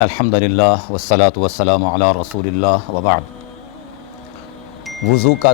الحمدللہ والصلاة والسلام علی رسول اللہ وبعد۔ وضو کا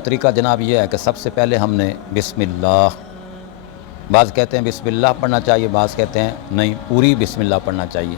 طریقہ جناب یہ ہے کہ سب سے پہلے ہم نے بسم اللہ، بعض کہتے ہیں بسم اللہ پڑھنا چاہیے، بعض کہتے ہیں نہیں پوری بسم اللہ پڑھنا چاہیے۔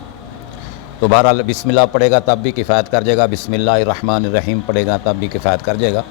تو بہرحال بسم اللہ پڑھے گا تب بھی کفایت کر جائے گا، بسم اللہ الرحمن الرحیم پڑھے گا تب بھی کفایت کر جائے گا۔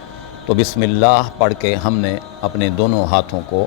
تو بسم اللہ پڑھ کے ہم نے اپنے دونوں ہاتھوں کو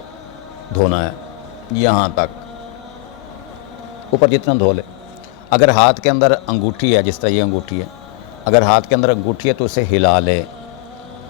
دھونا ہے، یہاں تک اوپر جتنا دھو لے۔ اگر ہاتھ کے اندر انگوٹھی ہے، جس طرح یہ انگوٹھی ہے، اگر ہاتھ کے اندر انگوٹھی ہے تو اسے ہلا لے۔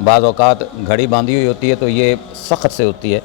بعض اوقات گھڑی باندھی ہوئی ہوتی ہے تو یہ سخت سے ہوتی ہے،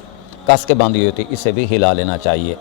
کس کے باندھی ہوئی ہوتی ہے، اسے بھی ہلا لینا چاہیے،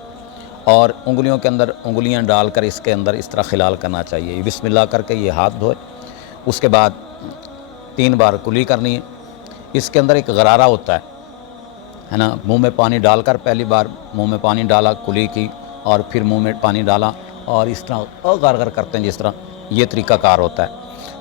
اور انگلیوں کے اندر انگلیاں ڈال کر اس کے اندر اس طرح خلال کرنا چاہیے۔ بسم اللہ کر کے یہ ہاتھ دھوئے، اس کے بعد 3 بار کلی کرنی ہے۔ اس کے اندر ایک غرارہ ہوتا ہے نا، منہ میں پانی ڈال کر پہلی بار منہ میں پانی ڈالا، کلی کی، اور پھر منہ میں پانی ڈالا، اور اس طرح غرغر کرتے ہیں، جس طرح یہ طریقہ کار ہوتا ہے۔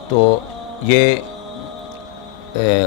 تو یہ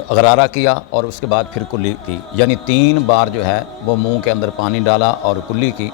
غرارہ کیا اور اس کے بعد پھر کلی کی، یعنی 3 بار جو ہے وہ منہ کے اندر پانی ڈالا اور کلی کی،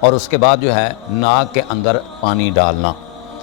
اور اس کے بعد جو ہے ناک کے اندر پانی ڈالنا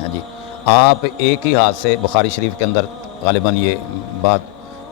ہے جی۔ آپ ایک ہی ہاتھ سے، بخاری شریف کے اندر غالباً یہ بات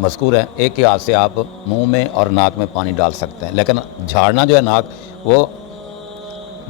مذکور ہے، ایک ہی ہاتھ سے آپ منہ میں اور ناک میں پانی ڈال سکتے ہیں، لیکن جھاڑنا جو ہے ناک، وہ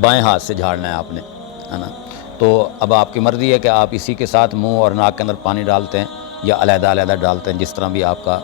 بائیں ہاتھ سے جھاڑنا ہے آپ نے، ہے نا۔ تو اب آپ کی مرضی ہے کہ آپ اسی کے ساتھ منہ اور ناک کے اندر پانی ڈالتے ہیں یا علیحدہ علیحدہ ڈالتے ہیں، جس طرح بھی آپ کا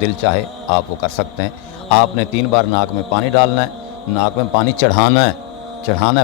دل چاہے آپ وہ کر سکتے ہیں۔ آپ نے 3 بار ناک میں پانی ڈالنا ہے، ناک میں پانی چڑھانا ہے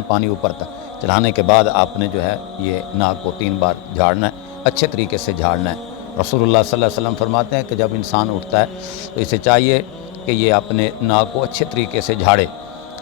پانی اوپر تک، چڑھانے کے بعد آپ نے جو ہے یہ ناک کو 3 بار جھاڑنا ہے، اچھے طریقے سے جھاڑنا ہے۔ رسول اللہ صلی اللہ علیہ وسلم فرماتے ہیں کہ جب انسان اٹھتا ہے تو اسے چاہیے کہ یہ اپنے ناک کو اچھے طریقے سے جھاڑے،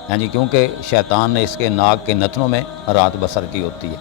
ہاں جی، کیونکہ شیطان نے اس کے ناک کے نتنوں میں رات بسر کی ہوتی ہے۔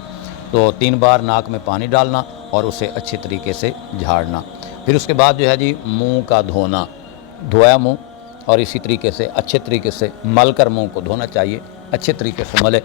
تو 3 بار ناک میں پانی ڈالنا اور اسے اچھے طریقے سے جھاڑنا۔ پھر اس کے بعد جو ہے جی منہ کا دھونا، دھویا منہ، اور اسی طریقے سے اچھے طریقے سے مل کر منہ کو دھونا چاہیے، اچھے طریقے سے ملے،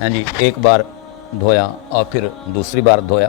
ہاں جی۔ ایک بار دھویا اور پھر دوسری بار دھویا،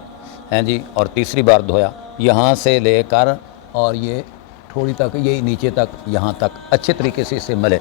ہاں جی، اور تیسری بار دھویا، یہاں سے لے کر اور یہ تھوڑی تک، یہی نیچے تک، یہاں تک اچھے طریقے سے اسے ملے،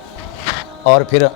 اور پھر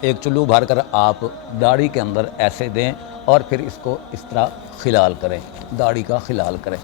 ایک چلو بھر کر آپ داڑھی کے اندر ایسے دیں، اور پھر اس کو اس طرح خلال کریں، داڑھی کا خلال کریں۔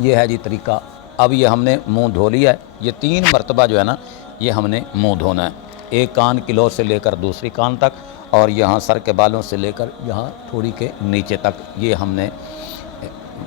یہ ہے جی طریقہ۔ اب یہ ہم نے منہ دھو لیا ہے، یہ 3 مرتبہ جو ہے نا یہ ہم نے منہ دھونا ہے، ایک کان کی لو سے لے کر دوسری کان تک، اور یہاں سر کے بالوں سے لے کر یہاں تھوڑی کے نیچے تک، یہ ہم نے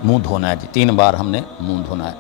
منہ دھونا ہے جی، 3 بار ہم نے منہ دھونا ہے۔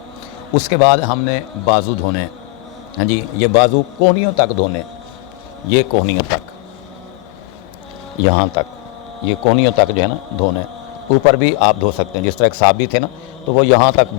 اس کے بعد ہم نے بازو دھونے ہیں، ہاں جی، یہ بازو کوہنیوں تک دھونے، یہ کوہنیوں تک، یہاں تک، یہ کونیوں تک جو ہے نا دھونے۔ اوپر بھی آپ دھو سکتے ہیں، جس طرح ایک صحابی تھے نا، تو وہ یہاں تک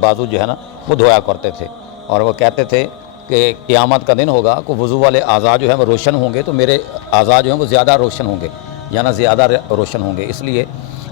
بازو جو ہے نا وہ دھویا کرتے تھے، اور وہ کہتے تھے کہ قیامت کا دن ہوگا کہ وضو والے اعضاء جو ہیں وہ روشن ہوں گے، تو میرے اعضاء جو ہیں وہ زیادہ روشن ہوں گے، یعنی زیادہ روشن ہوں گے، اس لیے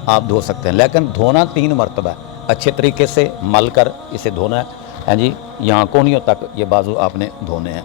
آپ دھو سکتے ہیں، لیکن دھونا 3 مرتبہ ہے، اچھے طریقے سے مل کر اسے دھونا ہے، ہاں جی، یہاں کونیوں تک یہ بازو آپ نے دھونے ہیں۔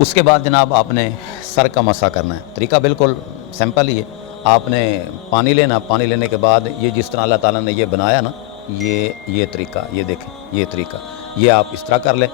اس کے بعد جناب آپ نے سر کا مسح کرنا ہے۔ طریقہ بالکل سمپل ہی ہے، آپ نے پانی لینا، پانی لینے کے بعد یہ جس طرح اللہ تعالیٰ نے یہ بنایا نا، یہ طریقہ، یہ دیکھیں یہ طریقہ، یہ آپ اس طرح کر لیں،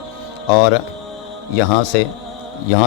اور یہاں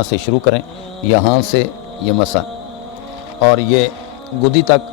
سے شروع کریں، یہاں سے یہ مسح، اور یہ گدی تک،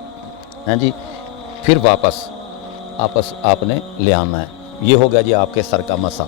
ہاں جی، پھر واپس آپ نے لے آنا ہے۔ یہ ہو گیا جی آپ کے سر کا مسح۔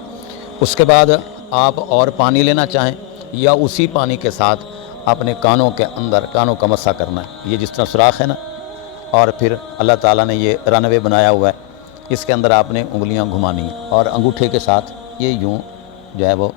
اس کے بعد آپ اور پانی لینا چاہیں یا اسی پانی کے ساتھ اپنے کانوں کے اندر کانوں کا مسح کرنا ہے، یہ جس طرح سوراخ ہے نا، اور پھر اللہ تعالیٰ نے یہ رن وے بنایا ہوا ہے، اس کے اندر آپ نے انگلیاں گھمانی ہیں، اور انگوٹھے کے ساتھ یہ یوں جو ہے وہ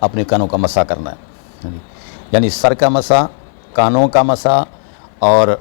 اپنے کانوں کا مسح کرنا ہے، یعنی سر کا مسح، کانوں کا مسح، اور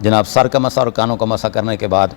جناب سر کا مسح اور کانوں کا مسح کرنے کے بعد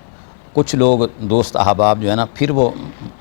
کچھ لوگ دوست احباب جو ہے نا پھر وہ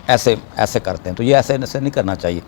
ایسے کرتے ہیں، تو یہ ایسے نہیں کرنا چاہیے۔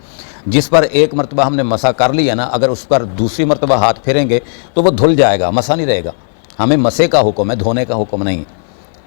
جس پر ایک مرتبہ ہم نے مسح کر لیا نا، اگر اس پر دوسری مرتبہ ہاتھ پھیریں گے تو وہ دھل جائے گا، مسح نہیں رہے گا۔ ہمیں مسح کا حکم ہے، دھونے کا حکم نہیں،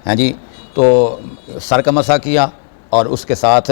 ہاں جی۔ تو سر کا مسح کیا، اور اس کے ساتھ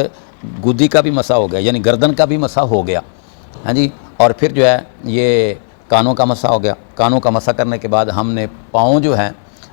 گدی کا بھی مسح ہو گیا، یعنی گردن کا بھی مسح ہو گیا، ہاں جی، اور پھر جو ہے یہ کانوں کا مسح ہو گیا۔ کانوں کا مسح کرنے کے بعد ہم نے پاؤں جو ہیں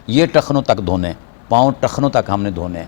یہ ٹخنوں تک دھونے ہیں، پاؤں ٹخنوں تک ہم نے دھونے ہیں،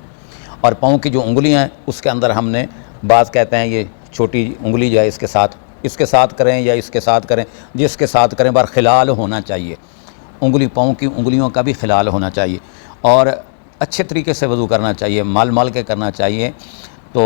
اور پاؤں کی جو انگلیاں ہیں اس کے اندر ہم نے، بعض کہتے ہیں یہ چھوٹی انگلی جو ہے اس کے ساتھ کریں یا اس کے ساتھ کریں، جس کے ساتھ کریں بار خلال ہونا چاہیے، پاؤں کی انگلیوں کا بھی خلال ہونا چاہیے، اور اچھے طریقے سے وضو کرنا چاہیے، مل مل کے کرنا چاہیے۔ تو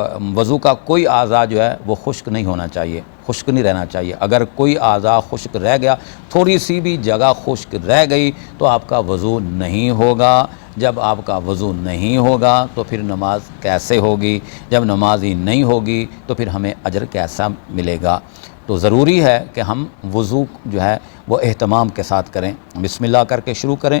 وضو کا کوئی اعضاء جو ہے وہ خشک نہیں ہونا چاہیے، خشک نہیں رہنا چاہیے۔ اگر کوئی اعضاء خشک رہ گیا، تھوڑی سی بھی جگہ خشک رہ گئی، تو آپ کا وضو نہیں ہوگا۔ جب آپ کا وضو نہیں ہوگا تو پھر نماز کیسے ہوگی؟ جب نماز ہی نہیں ہوگی تو پھر ہمیں اجر کیسا ملے گا؟ تو ضروری ہے کہ ہم وضو جو ہے وہ اہتمام کے ساتھ کریں، بسم اللہ کر کے شروع کریں،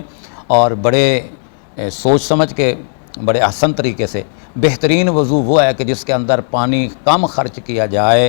اور بڑے سوچ سمجھ کے بڑے احسن طریقے سے۔ بہترین وضو وہ ہے کہ جس کے اندر پانی کم خرچ کیا جائے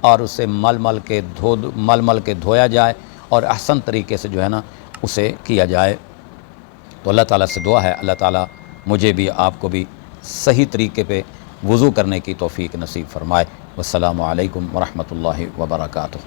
اور اسے مل مل کے دھویا جائے، اور احسن طریقے سے جو ہے نا اسے کیا جائے۔ تو اللہ تعالیٰ سے دعا ہے اللہ تعالیٰ مجھے بھی آپ کو بھی صحیح طریقے پہ وضو کرنے کی توفیق نصیب فرمائے۔ والسلام علیکم ورحمۃ اللہ وبرکاتہ۔